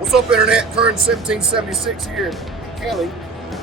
What's up, Internet? Current 1776 here in Kelly.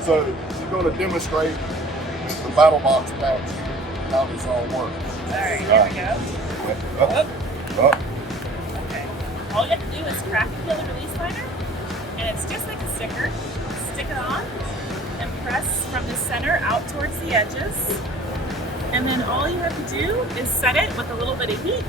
So we're going to demonstrate the BattlBox patch, how this all works. Alright, here we go. Up. Okay. All you have to do is crack the release liner, and it's just like a sticker. Stick it on and press from the center out towards the edges. And then all you have to do is set it with a little bit of heat.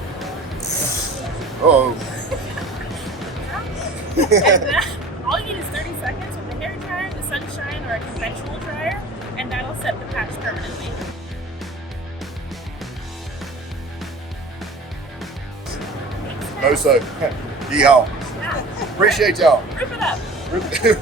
Uh-oh. And then all you need is 30 seconds with a hair dryer, the sunshine, or a conventional dryer, and that'll set the patch permanently. Noso. Yeehaw. Yeah. Appreciate y'all. Rip it up.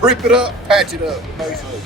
Rip it up, patch it up. Noso.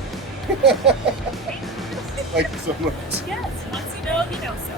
Thank you so much. Yes, once you know, you know so.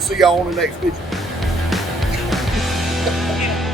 See y'all on the next video. Yeah.